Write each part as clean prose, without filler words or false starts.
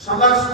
समस्त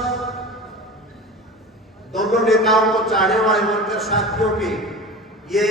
दोनों नेताओं को चाहने वाले वर्कर साथियों की ये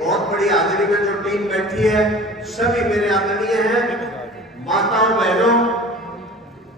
बहुत बड़ी हाजिरी में जो टीम बैठी है, सभी मेरे आदरणीय हैं, माताओं बहनों,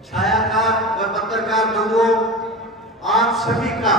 छायाकार व पत्रकार बंधुओं, आप सभी का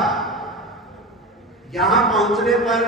यहां पहुंचने पर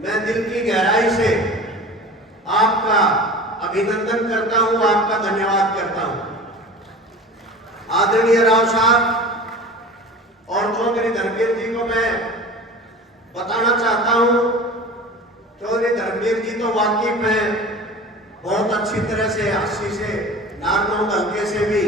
मैं दिल की गहराई से आपका अभिनंदन करता हूं, आपका धन्यवाद करता हूं। आदरणीय राव साहब और चौधरी धर्मवीर जी को मैं बताना चाहता हूं, चौधरी धर्मवीर जी तो वाकिफ हैं, बहुत अच्छी तरह से अस्सी से नारनौल हल्के से भी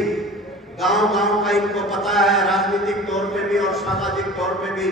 गांव-गांव का इनको पता है, राजनीतिक तौर पे भी और सामाजिक तौर पे भी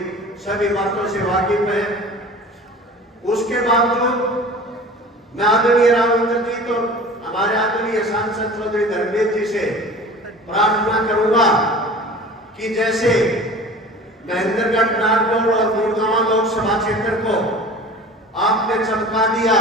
सभी बातों से वाकिफ है। उसके बावजूद मैं आदरणीय रामेंद्र जी तो हमारे आदरणीय सांसद चौधरी धर्मवीर जी से प्रार्थना करूंगा कि जैसे महेंद्रगढ़, नारनौल और गुड़गांव लोकसभा क्षेत्र को आपने चमका दिया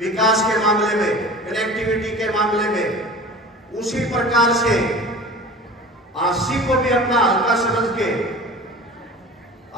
विकास के मामले में, कनेक्टिविटी के मामले में, उसी प्रकार से आशी को भी अपना हल्का समझ के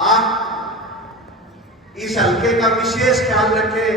आप इस हल्के का विशेष ख्याल रखें।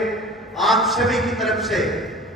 आप सभी की तरफ से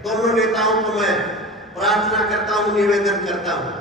दोनों नेताओं को मैं प्रार्थना करता हूं, निवेदन करता हूं।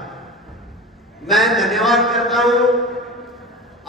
मैं धन्यवाद करता हूं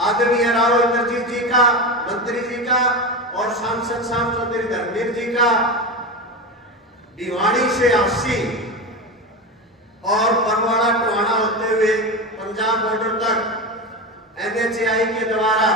आदरणीय राव इंद्रजीत जी का, मंत्री जी का और सांसद साहब चौधरी धर्मवीर जी का, भिवाड़ी से अस्सी और परवाड़ा टोहाना होते हुए पंजाब बॉर्डर तक NHAI के द्वारा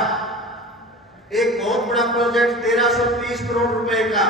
एक बहुत बड़ा प्रोजेक्ट 1330 करोड़ रुपए का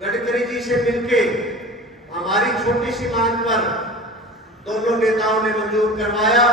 गडकरी जी से मिलके हमारी छोटी सी मांग पर दोनों नेताओं ने मंजूर करवाया।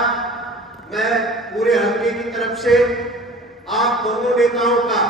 मैं पूरे हल्के की तरफ से आप दोनों नेताओं का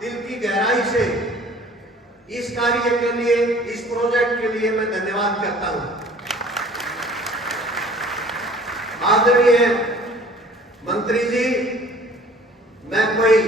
दिल की गहराई से इस कार्य के लिए, इस प्रोजेक्ट के लिए मैं धन्यवाद करता हूं। आदरणीय मंत्री जी, मैं कोई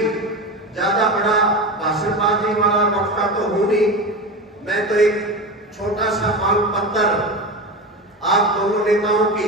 ज्यादा बड़ा भाषणबाजी वाला वक्ता तो हूं नहीं, मैं तो एक छोटा सा मांग पत्र आप दोनों नेताओं की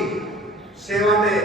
सेवा में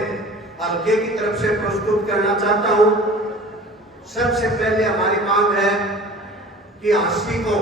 हल्के की तरफ से प्रस्तुत करना चाहता हूं। सबसे पहले हमारी मांग है कि अस्सी को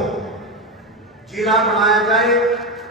जिला बनाया जाए।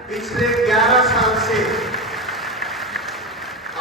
पिछले 11 साल से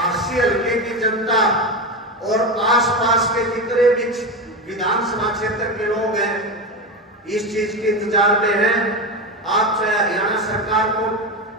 अस्सी हल्के की जनता और आसपास के जितने भी विधानसभा क्षेत्र के लोग हैं इस चीज के इंतजार में हैं। आप चाहे हरियाणा सरकार को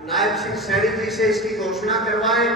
नायब सिंह सैनी जी से इसकी घोषणा करवाएं,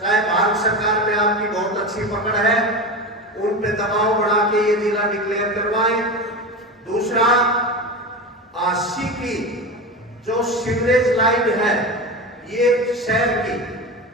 चाहे भारत सरकार में आपकी बहुत अच्छी पकड़ है, उन पे दबाव बढ़ा के ये जिला डिक्लेयर करवाएं। दूसरा, अस्सी की जो सीवरेज लाइन है ये शहर की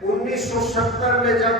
1970 में जब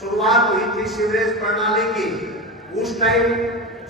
शुरुआत हुई थी सीवरेज प्रणाली की, उस टाइम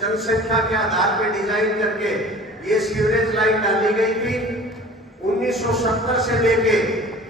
जनसंख्या के आधार पर डिजाइन करके ये सीवरेज लाइन डाली गई थी। 1970 से लेके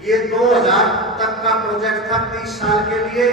ये 2000 तक का प्रोजेक्ट था 30 साल के लिए,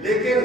लेकिन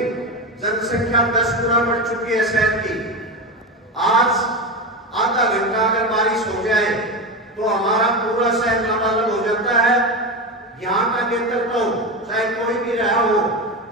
जनसंख्या 10 गुना बढ़ चुकी है शहर की। आज आधा घंटा अगर बारिश हो जाए तो हमारा पूरा शहर लबालब हो जाता है। यहाँ का नेतृत्व चाहे कोई भी रहा हो,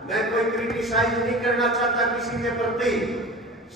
मैं कोई क्रिटिसाइज नहीं करना चाहता किसी के प्रति,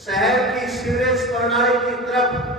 शहर की सीवरेज प्रणाली की तरफ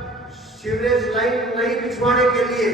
सीवरेज लाइन नहीं बिछवाने के लिए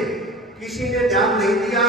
किसी ने ध्यान नहीं दिया।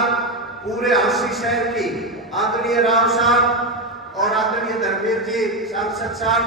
पूरे अस्सी शहर की आदरणीय राव साहब और आदरणीय धर्मवीर जी सांसद साहब,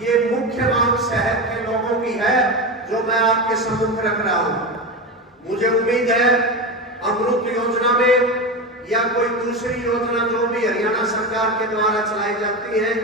ये मुख्य मांग शहर के लोगों की है जो मैं आपके सम्मुख रख रहा हूं। मुझे उम्मीद है अमृत योजना में या कोई दूसरी योजना जो भी हरियाणा सरकार के द्वारा चलाई जाती है,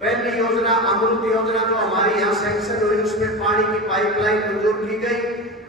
पहली योजना अमृत योजना जो हमारी यहाँ सैंक्शन हुई उसमें पानी की पाइपलाइन मंजूर की गई।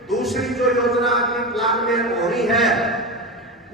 दूसरी जो योजना अपनी प्लान में होनी है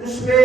उसमें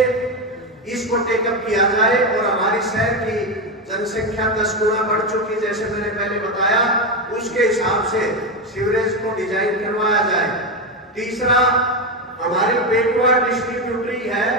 इसको टेकअप किया जाए और हमारी शहर की जनसंख्या 10 गुना बढ़ चुकी, जैसे मैंने पहले बताया, उसके हिसाब से सीवरेज को डिजाइन करवाया जाए। तीसरा, हमारी पेटवा डिस्ट्रीब्यूटरी है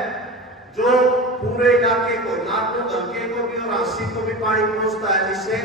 जो पूरे इलाके को, नारनौल हल्के को भी और अस्सी को भी पानी पहुंचता है, जिससे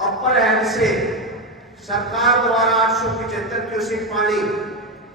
अपर हैंड से सरकार द्वारा 875 क्यूसेक पानी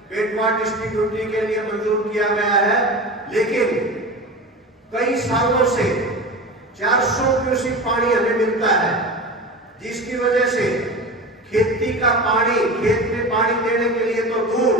पेटवा डिस्ट्रीब्यूटरी के लिए मंजूर किया गया है। लेकिन कई सालों से 400 क्यूसेक पानी हमें मिलता है, जिसकी वजह से खेती का पानी, खेत में पानी देने के लिए तो दूर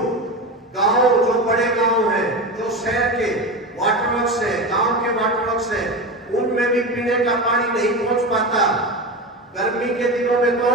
गांव, जो बड़े गांव हैं, जो शहर के वाटर वर्क्स है, गांव के वाटर वर्क्स है, उनमें भी पीने का पानी नहीं पहुंच पाता। गर्मी के दिनों में तो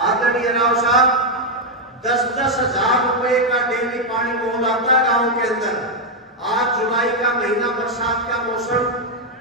आदरणीय राव साहब 10-10 हजार रुपए का डेली पानी मोल आता है गांव के अंदर। आज जुलाई का महीना, बरसात का मौसम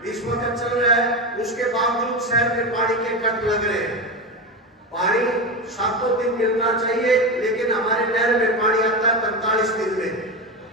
इस वक्त चल रहा है, उसके बावजूद शहर में पानी के कट लग रहे हैं। पानी 7 दिन मिलना चाहिए, लेकिन हमारे नहर में पानी आता है 45 दिन में।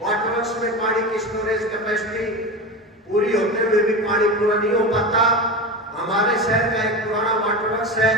वाटर वर्क्स में पानी की स्टोरेज कैपेसिटी पूरी होते हुए भी पानी पूरा नहीं हो पाता। हमारे शहर का एक पुराना वाटर वर्क्स है,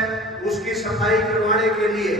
उसकी सफाई करवाने के लिए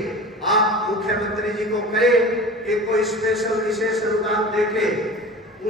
आप मुख्यमंत्री जी को कहें कि कोई स्पेशल विशेष अनुदान देके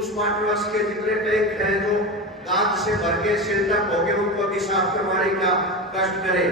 उस वाटर वर्क्स के जितने टैंक हैं जो गाद से भर के सिल्टअप हो गए, उनको भी साफ करवाने का कष्ट करें।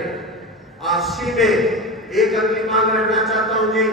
आसी में एक अगली मांग रखना चाहता हूं जी।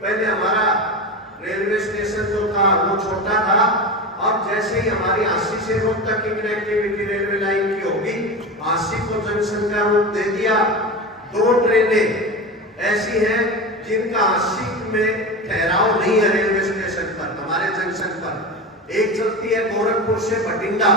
पहले हमारा रेलवे स्टेशन जो था वो छोटा था, अब जैसे ही हमारी आसी से रोड तक की कनेक्टिविटी रेलवे लाइन की होगी, आसी को जंक्शन का रूप दे दिया। 2 ट्रेनें ऐसी हैं जिनका आसी में ठहराव नहीं है रेलवे स्टेशन पर, हमारे जंक्शन पर। एक चलती है गोरखपुर से भटिंडा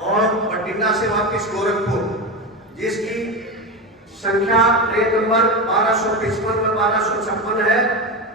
और भटिंडा से वापस गोरखपुर, जिसकी संख्या ट्रेन नंबर 1255 व 1256 है।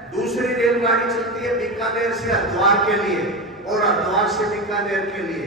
दूसरी रेलगाड़ी चलती है बीकानेर से हरिद्वार के लिए और हरिद्वार से बीकानेर के लिए।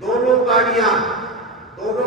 दोनों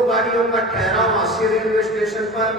गाड़ियों का ठहराव आसी रेलवे स्टेशन पर।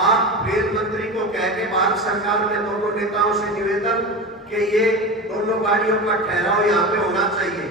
आप रेल मंत्री को कह के भारत सरकार में दोनों नेताओं से निवेदन कि ये दोनों गाड़ियों का ठहराव यहाँ पे होना चाहिए।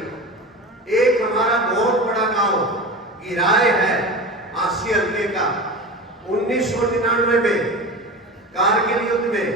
एक हमारा बहुत बड़ा गांव गिराए है आसी हल्के का। 1999 में कारगिल युद्ध में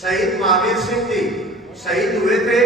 शहीद महावीर सिंह जी शहीद हुए थे।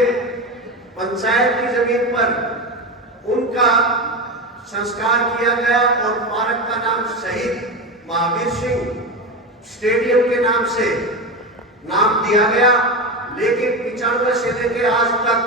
पंचायत की जमीन पर उनका संस्कार किया गया और पार्क का नाम शहीद महावीर सिंह स्टेडियम के नाम से नाम दिया गया। लेकिन 95 से लेकर आज तक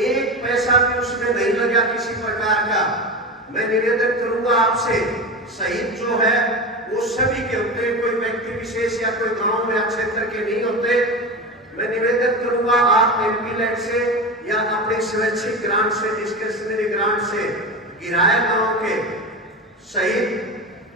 1 पैसा भी उसमें नहीं लगा किसी प्रकार का। मैं निवेदन करूंगा आपसे, शहीद जो है वो सभी के होते, कोई व्यक्ति विशेष या कोई गांव या क्षेत्र के नहीं होते। मैं निवेदन करूंगा आप एमपी लैंड से या अपनी स्वैच्छिक ग्रांट से, डिस्क्रिशनरी ग्रांट से गिराया गांव के शहीद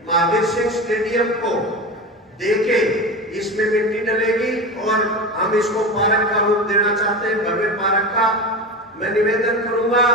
महावीर सिंह स्टेडियम को देके इसमें मिट्टी डलेगी और हम इसको पार्क का रूप देना चाहते हैं, भव्य पार्क का। मैं निवेदन करूंगा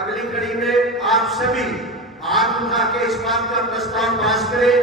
अगली कड़ी में आप सभी हाथ उठा के इस बात का प्रस्ताव पास करें।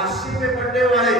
आसी में पड़ने वाले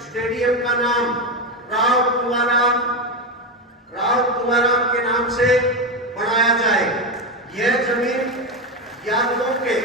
स्टेडियम का नाम राव कुमाराम के नाम से बनाया जाए। यह जमीन यादवों के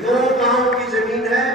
9 गांव की जमीन है,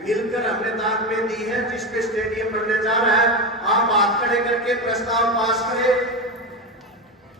मिलकर हमने दान में दी है, जिस पे स्टेडियम बनने जा रहा है। आप हाथ खड़े करके प्रस्ताव पास करें।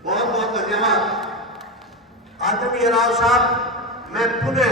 बहुत बहुत धन्यवाद। आदरणीय राव साहब, मैं पुनः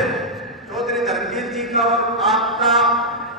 चौधरी धर्मवीर जी का और आपका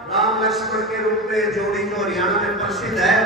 राम लक्ष्मण के रूप में जोड़ी जो हरियाणा में प्रसिद्ध है,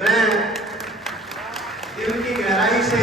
मैं दिल की गहराई से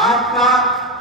आपका,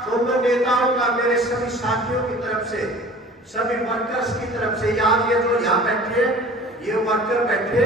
दोनों नेताओं का, मेरे सभी साथियों की तरफ से, सभी वर्कर्स की तरफ से, याद ये जो यहाँ बैठे ये वर्कर बैठे,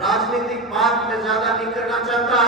राजनीतिक बात में ज्यादा नहीं करना चाहता।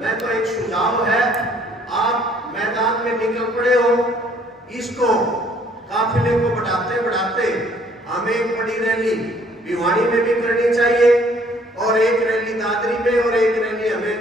मैं तो एक सुझाव है, आप मैदान में निकल पड़े हो, इसको काफिले को बढ़ाते बढ़ाते हमें एक बड़ी रैली भिवानी में भी करनी चाहिए और एक रैली दादरी में और एक रैली हमें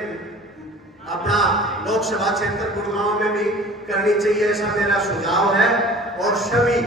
अपना लोकसभा क्षेत्र गुड़गांव में भी करनी चाहिए, ऐसा मेरा सुझाव है। और सभी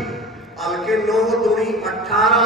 हल्के 9 दूनी 18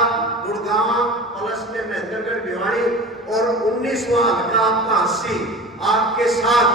गुड़गांव प्लस में महेंद्रगढ़ भिवानी और 19वां हल्का आपका 80 आपके साथ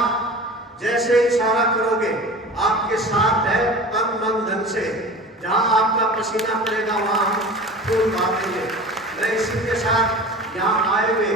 जैसे इशारा करोगे आपके साथ है, तन मन धन से। जहां आपका पसीना पड़ेगा वहां हम फूल मारेंगे। मैं इसी के साथ यहाँ आए हुए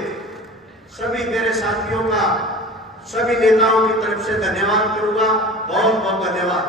सभी मेरे साथियों का, सभी नेताओं की तरफ से धन्यवाद करूंगा। बहुत बहुत धन्यवाद।